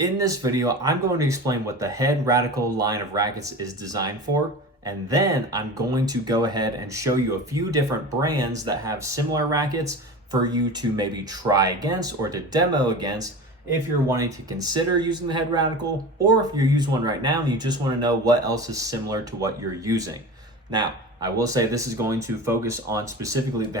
In this video, I'm going to explain what the Head Radical line of rackets is designed for, and then I'm going to go ahead and show you a few different brands that have similar rackets for you to maybe try against or to demo against if you're wanting to consider using the Head Radical, or if you're using one right now and you just want to know what else is similar to what you're using. Now, I will say this is going to focus on specifically the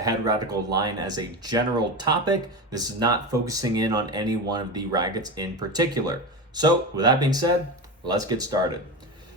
Head Radical line as a general topic. This is not focusing in on any one of the rackets in particular. So with that being said, let's get started.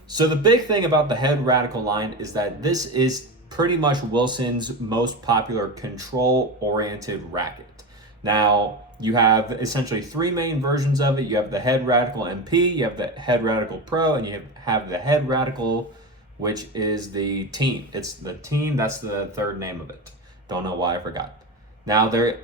So the big thing about the Head Radical line is that this is pretty much Wilson's most popular control-oriented racket. Now, you have essentially three main versions of it. You have the Head Radical MP, you have the Head Radical Pro, and you have the Head Radical, which is the team. It's the team, that's the third name of it. Don't know why I forgot. Now they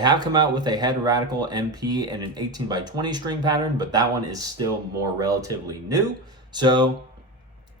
have come out with a Head Radical MP and an 18 by 20 string pattern, but that one is still more relatively new. So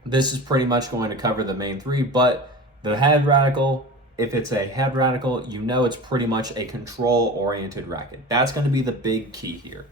this is pretty much going to cover the main three, but the Head Radical, if it's a Head Radical, you know it's pretty much a control-oriented racket. That's going to be the big key here.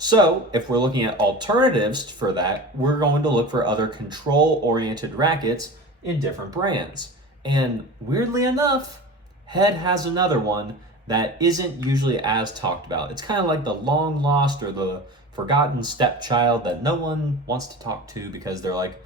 So if we're looking at alternatives for that, we're going to look for other control-oriented rackets in different brands. And weirdly enough, Head has another one that isn't usually as talked about. It's kind of like the long lost or the forgotten stepchild that no one wants to talk to because they're like,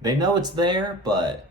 they know it's there, but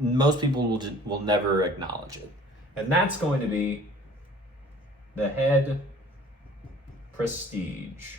most people will never acknowledge it. And that's going to be the Head Prestige.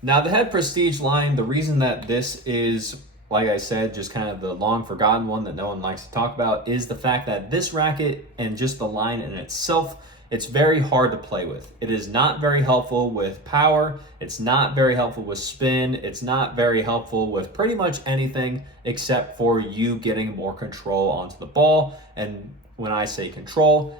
Now the Head Prestige line, the reason that this is, like I said, just kind of the long forgotten one that no one likes to talk about, is the fact that this racket and just the line in itself, it's very hard to play with. It is not very helpful with power. It's not very helpful with spin. It's not very helpful with pretty much anything except for you getting more control onto the ball. And when I say control,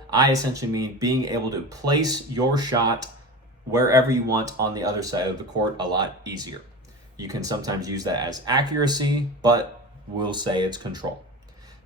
I essentially mean being able to place your shot wherever you want on the other side of the court a lot easier. You can sometimes use that as accuracy, but we'll say it's control.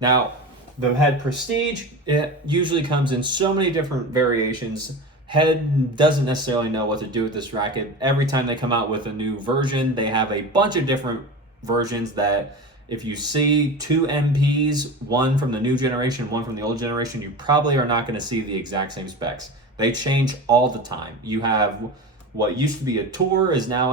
Now, the Head Prestige, it usually comes in so many different variations. Head doesn't necessarily know what to do with this racket. Every time they come out with a new version, they have a bunch of different versions that if you see two MPs, one from the new generation, one from the old generation, you probably are not going to see the exact same specs. They change all the time. You have what used to be a Tour is now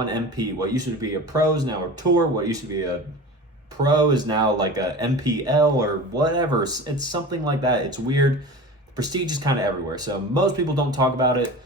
an MP. What used to be a Pro is now a Tour. What used to be a Pro is now like a MPL or whatever. It's something like that. It's weird. Prestige is kind of everywhere. So most people don't talk about it.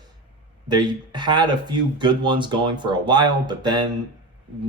They had a few good ones going for a while, but then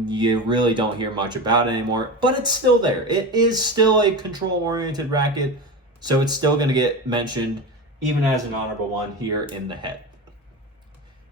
you really don't hear much about it anymore. But it's still there. It is still a control-oriented racket, so it's still going to get mentioned even as an honorable one here in the Head.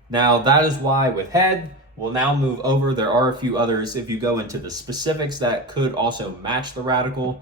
Now that is why with Head, we'll now move over. There are a few others. If you go into the specifics that could also match the Radical,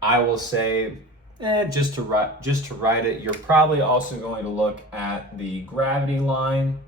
I will say, just to write it, you're probably also going to look at the Gravity line,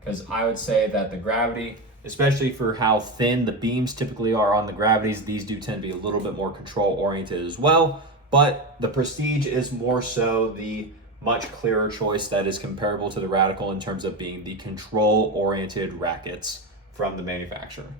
because I would say that the Gravity, especially for how thin the beams typically are on the Gravities, these do tend to be a little bit more control-oriented as well. But the Prestige is more so the much clearer choice that is comparable to the Radical in terms of being the control-oriented rackets from the manufacturer.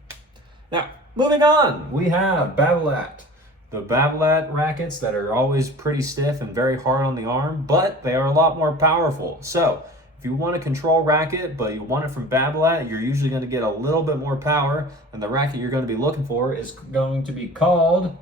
Now, moving on, we have Babolat. The Babolat rackets that are always pretty stiff and very hard on the arm, but they are a lot more powerful. So, if you want a control racket, but you want it from Babolat, you're usually going to get a little bit more power, and the racket you're going to be looking for is going to be called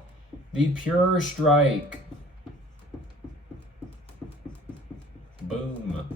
the Pure Strike. Boom.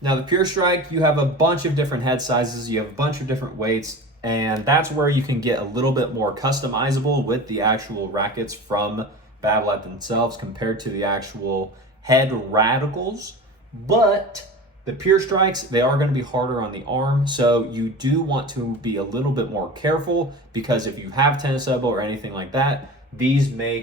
Now the Pure Strike, you have a bunch of different head sizes, you have a bunch of different weights, and that's where you can get a little bit more customizable with the actual rackets from Babolat themselves compared to the actual Head Radicals. But the Pure Strikes, they are going to be harder on the arm, so you do want to be a little bit more careful, because if you have tennis elbow or anything like that, these may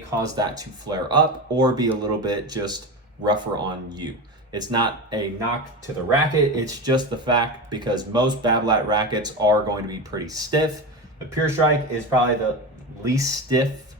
cause that to flare up or be a little bit just rougher on you. It's not a knock to the racket, it's just the fact because most Babolat rackets are going to be pretty stiff. The Pure Strike is probably the least stiff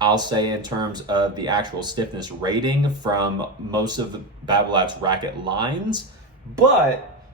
I'll say, in terms of the actual stiffness rating from most of the Babolat's racket lines, but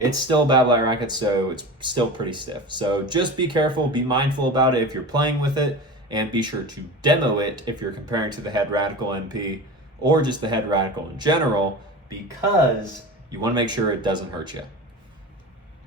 it's still a Babolat racket, so it's still pretty stiff. So just be careful, be mindful about it if you're playing with it, and be sure to demo it if you're comparing to the Head Radical NP or just the Head Radical in general, because you want to make sure it doesn't hurt you.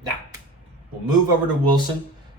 Now, we'll move over to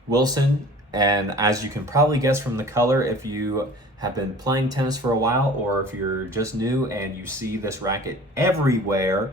Wilson. And as you can probably guess from the color, if you have been playing tennis for a while or if you're just new and you see this racket everywhere,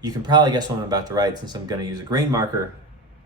you can probably guess what I'm about to write, since I'm going to use a green marker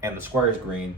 and the square is green.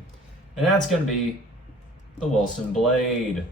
And that's going to be the Wilson Blade.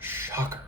Shocker.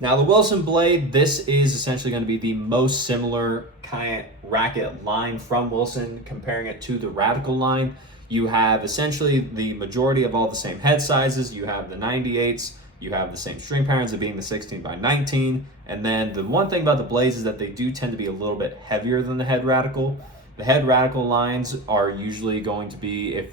Now the Wilson Blade, this is essentially going to be the most similar kind of racket line from Wilson, comparing it to the Radical line. You have essentially the majority of all the same head sizes. You have the 98s, you have the same string patterns of being the 16 by 19. And then the one thing about the blades is that they do tend to be a little bit heavier than the Head Radical. The Head Radical lines are usually going to be a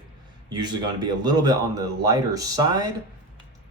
little bit on the lighter side,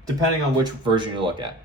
depending on which version you look at.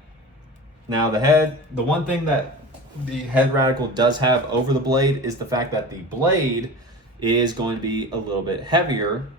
Now the one thing that the Head Radical does have over the blade is the fact that the blade is going to be a little bit heavier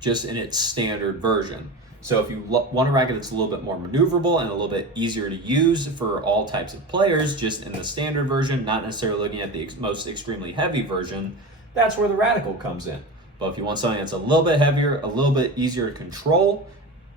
just in its standard version. So if you want a racket that's a little bit more maneuverable and a little bit easier to use for all types of players, just in the standard version, not necessarily looking at the most extremely heavy version, that's where the Radical comes in. But if you want something that's a little bit heavier, a little bit easier to control,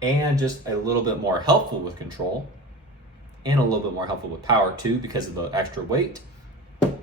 and just a little bit more helpful with control, and a little bit more helpful with power too because of the extra weight,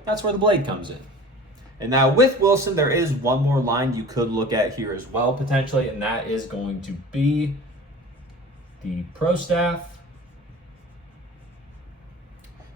that's where the blade comes in. And now with Wilson, there is one more line you could look at here as well, potentially, and that is going to be the Pro Staff.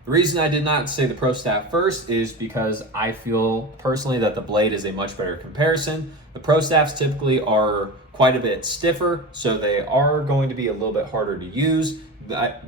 The reason I did not say the Pro Staff first is because I feel personally that the blade is a much better comparison. The Pro Staffs typically are quite a bit stiffer, so they are going to be a little bit harder to use.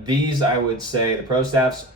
These, I would say, the Pro Staffs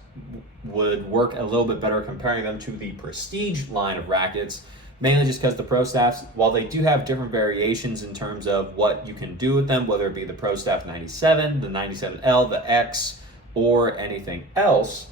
would work a little bit better comparing them to the Prestige line of rackets, mainly just because the Pro Staffs, while they do have different variations in terms of what you can do with them, whether it be the Pro Staff 97, the 97L, the X, or anything else,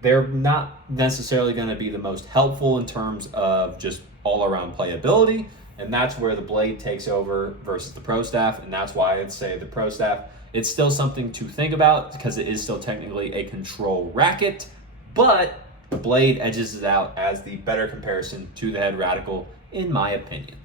they're not necessarily going to be the most helpful in terms of just all-around playability, and that's where the blade takes over versus the Pro Staff, and that's why I'd say the Pro Staff, it's still something to think about because it is still technically a control racket, but the blade edges it out as the better comparison to the Head Radical, in my opinion.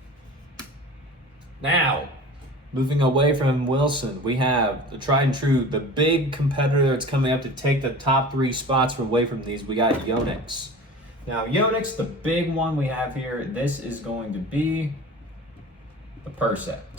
Now, moving away from Wilson, we have the tried and true, the big competitor that's coming up to take the top 3 spots away from these. We got Yonex. Now, Yonex, the big one we have here, this is going to be the percept.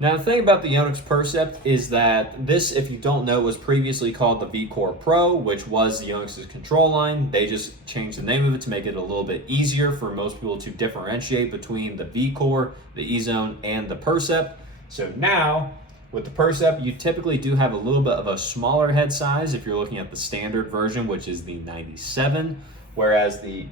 Now, the thing about the Yonex percept is that this, if you don't know, was previously called the V-Core Pro, which was the Yonex's control line. They just changed the name of it to make it a little bit easier for most people to differentiate between the V-Core, the E-Zone, and the percept. So now, with the percept, you typically do have a little bit of a smaller head size if you're looking at the standard version, which is the 97, whereas the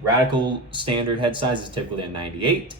Radical standard head size is typically a 98.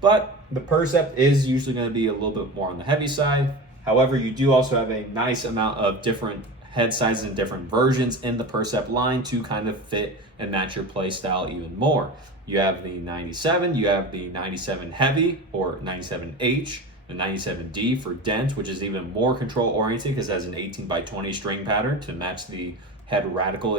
But the percept is usually going to be a little bit more on the heavy side. However, you do also have a nice amount of different head sizes and different versions in the percept line to kind of fit and match your play style even more. You have the 97, you have the 97 heavy or 97H, the 97D for dent, which is even more control oriented because it has an 18 by 20 string pattern to match the Head Radical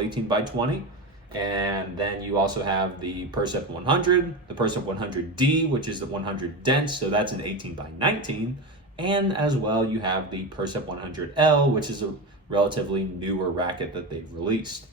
18 by 20. And then you also have the Percept 100, the Percept 100D, which is the 100 dent, so that's an 18 by 19. And as well, you have the Percept 100L, which is a relatively newer racket that they've released.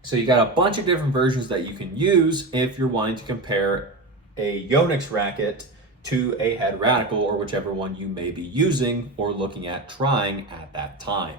So you got a bunch of different versions that you can use if you're wanting to compare a Yonex racket to a Head Radical or whichever one you may be using or looking at trying at that time.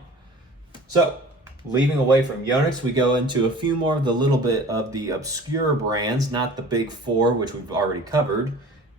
So, leaving away from Yonex, we go into a few more of the little bit of the obscure brands, not the big 4, which we've already covered.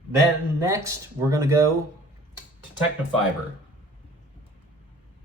Then next, we're going to go to Tecnifibre.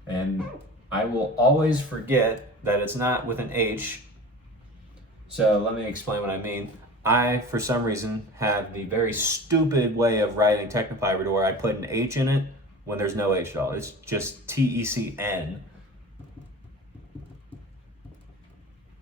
And I will always forget that it's not with an H. So let me explain what I mean. I, for some reason, have the very stupid way of writing Tecnifibre to where I put an H in it when there's no H at all. It's just TECN.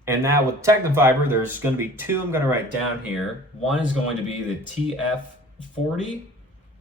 And now with Tecnifibre, there's going to be two I'm going to write down here. One is going to be the TF40.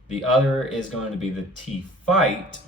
The other is going to be the T-Fight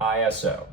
ISO.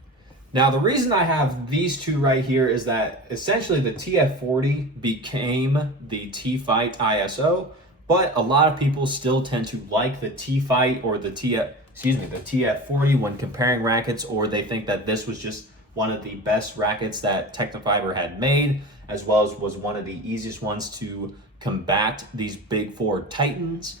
Now, the reason I have these two right here is that essentially the TF40 became the T-Fight ISO, but a lot of people still tend to like the T-Fight or the TF40 when comparing rackets, or they think that this was just one of the best rackets that Tecnifibre had made, as well as was one of the easiest ones to combat these big four titans.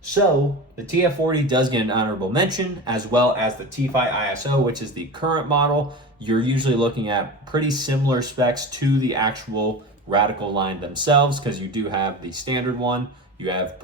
So the TF40 does get an honorable mention, as well as the T-Fight ISO, which is the current model. You're usually looking at pretty similar specs to the actual Radical line themselves, because you do have the standard one, you have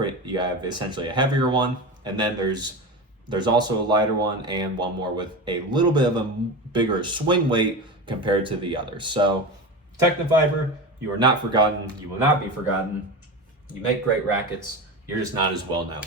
essentially a heavier one, and then there's also a lighter one and one more with a little bit of a bigger swing weight compared to the others. So Tecnifibre, you are not forgotten. You will not be forgotten. You make great rackets. You're just not as well known.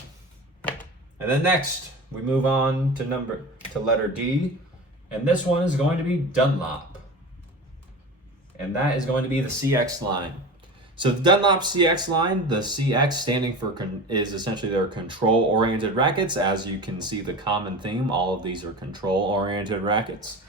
And then next, we move on to letter D, and this one is going to be Dunlop. And that is going to be the CX line. So the Dunlop CX line, the CX standing for is essentially their control-oriented rackets. As you can see, the common theme, all of these are control-oriented rackets,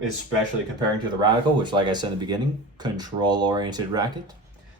especially comparing to the Radical, which, like I said in the beginning, control-oriented racket.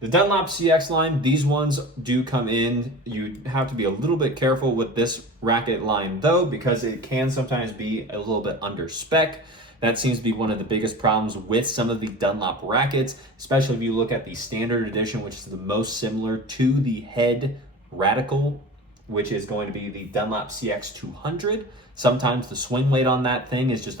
The Dunlop CX line, these ones do come in. You have to be a little bit careful with this racket line though, because it can sometimes be a little bit under spec. That seems to be one of the biggest problems with some of the Dunlop rackets, especially if you look at the standard edition, which is the most similar to the head Radical, which is going to be the Dunlop CX 200. Sometimes the swing weight on that thing is just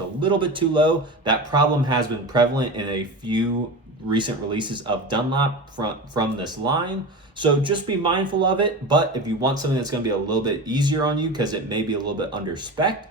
a little bit too low. That problem has been prevalent in a few recent releases of Dunlop from this line. So just be mindful of it. But if you want something that's going to be a little bit easier on you because it may be a little bit under spec,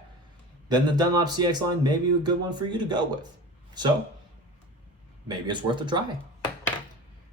then the Dunlop CX line may be a good one for you to go with. So maybe it's worth a try.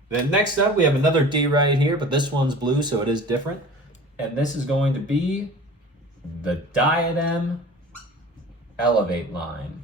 Then next up, we have another D right here, but this one's blue, so it is different. And this is going to be the Diadem Elevate line.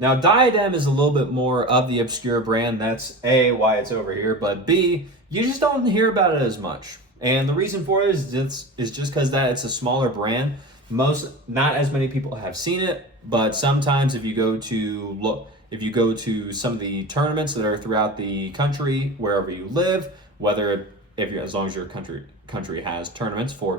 Now, Diadem is a little bit more of the obscure brand. That's A, why it's over here, but B, you just don't hear about it as much. And the reason for it is just because that it's a smaller brand. Not as many people have seen it, but sometimes if you go to some of the tournaments that are throughout the country, wherever you live, as long as your country has tournaments for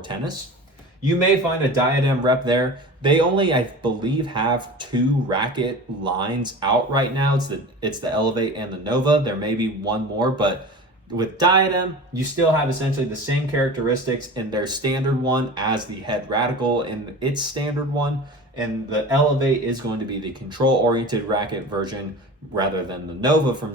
tennis, you may find a Diadem rep there. They only, I believe, have two racket lines out right now. It's the Elevate and the Nova. There may be one more, but with Diadem, you still have essentially the same characteristics in their standard one as the head Radical in its standard one. And the Elevate is going to be the control-oriented racket version rather than the Nova from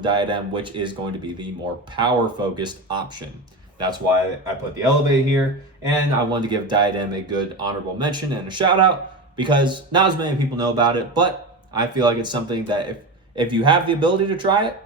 Diadem, which is going to be the more power-focused option. That's why I put the Elevate here, and I wanted to give Diadem a good honorable mention and a shout out because not as many people know about it, but I feel like it's something that if you have the ability to try it,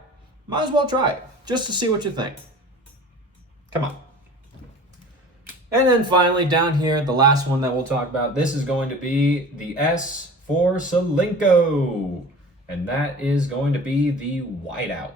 might as well try it just to see what you think. Come on. And then finally down here, the last one that we'll talk about, this is going to be the S for Solinco, and that is going to be the whiteout.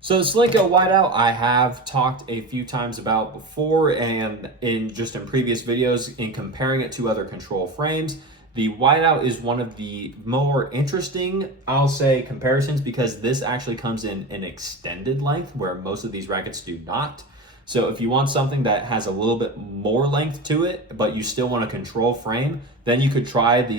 So the Solinco whiteout I have talked a few times about before and in previous videos in comparing it to other control frames. The whiteout is one of the more interesting, I'll say, comparisons because this actually comes in an extended length where most of these rackets do not. So if you want something that has a little bit more length to it, but you still want a control frame, then you could try the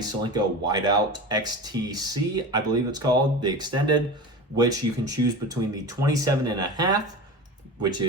Solinco whiteout XTC, I believe it's called, the extended, which you can choose between the 27.5, which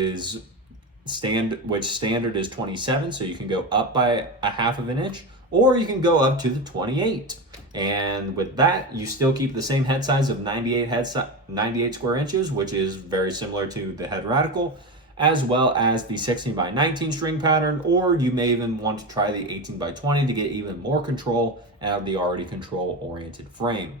standard is 27, so you can go up by 1/2 inch, or you can go up to the 28. And with that, you still keep the same head size of 98 square inches, which is very similar to the head Radical, as well as the 16x19 string pattern, or you may even want to try the 18x20 to get even more control out of the already control-oriented frame.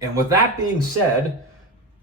And with that being said,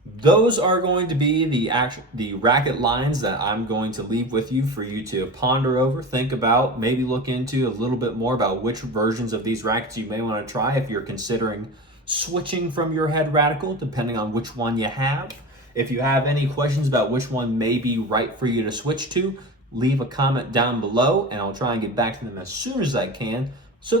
those are going to be the racket lines that I'm going to leave with you for you to ponder over, think about, maybe look into a little bit more about which versions of these rackets you may want to try if you're considering switching from your head radical, depending on which one you have. If you have any questions about which one may be right for you to switch to, leave a comment down below and I'll try and get back to them as soon as I can, so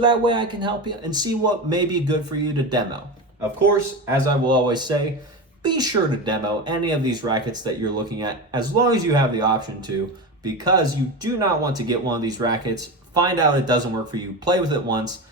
that way I can help you and see what may be good for you to demo. Of course, as I will always say, be sure to demo any of these rackets that you're looking at as long as you have the option to, because you do not want to get one of these rackets, find out it doesn't work for you, play with it once,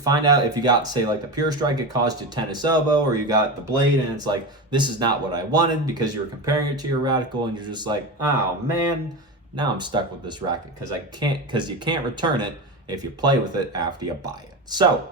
find out if you got, say, like the Pure Strike, it caused you tennis elbow, or you got the Blade and it's like, this is not what I wanted, because you're comparing it to your radical and you're just like, oh man, now I'm stuck with this racket because you can't return it if you play with it after you buy it. So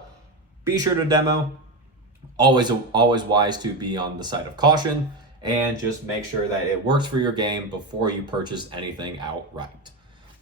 be sure to demo. Always wise to be on the side of caution and just make sure that it works for your game before you purchase anything outright.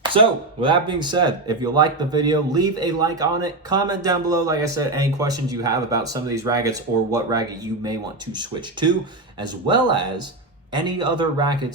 So with that being said, if you like the video, leave a like on it, comment down below, like I said, any questions you have about some of these rackets or what racket you may want to switch to, as well as any other racket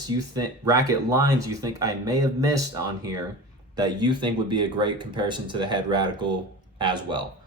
lines you think I may have missed on here that you think would be a great comparison to the head radical as well.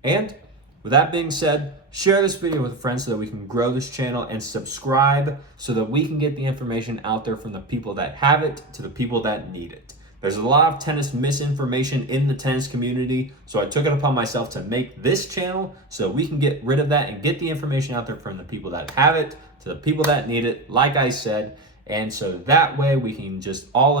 And with that being said, share this video with a friend so that we can grow this channel, and subscribe so that we can get the information out there from the people that have it to the people that need it. There's a lot of tennis misinformation in the tennis community, so I took it upon myself to make this channel so we can get rid of that and get the information out there from the people that have it to the people that need it, like I said, and so that way we can just all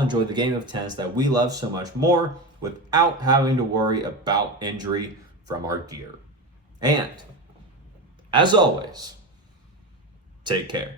enjoy the game of tennis that we love so much more without having to worry about injury from our gear. And, as always, take care.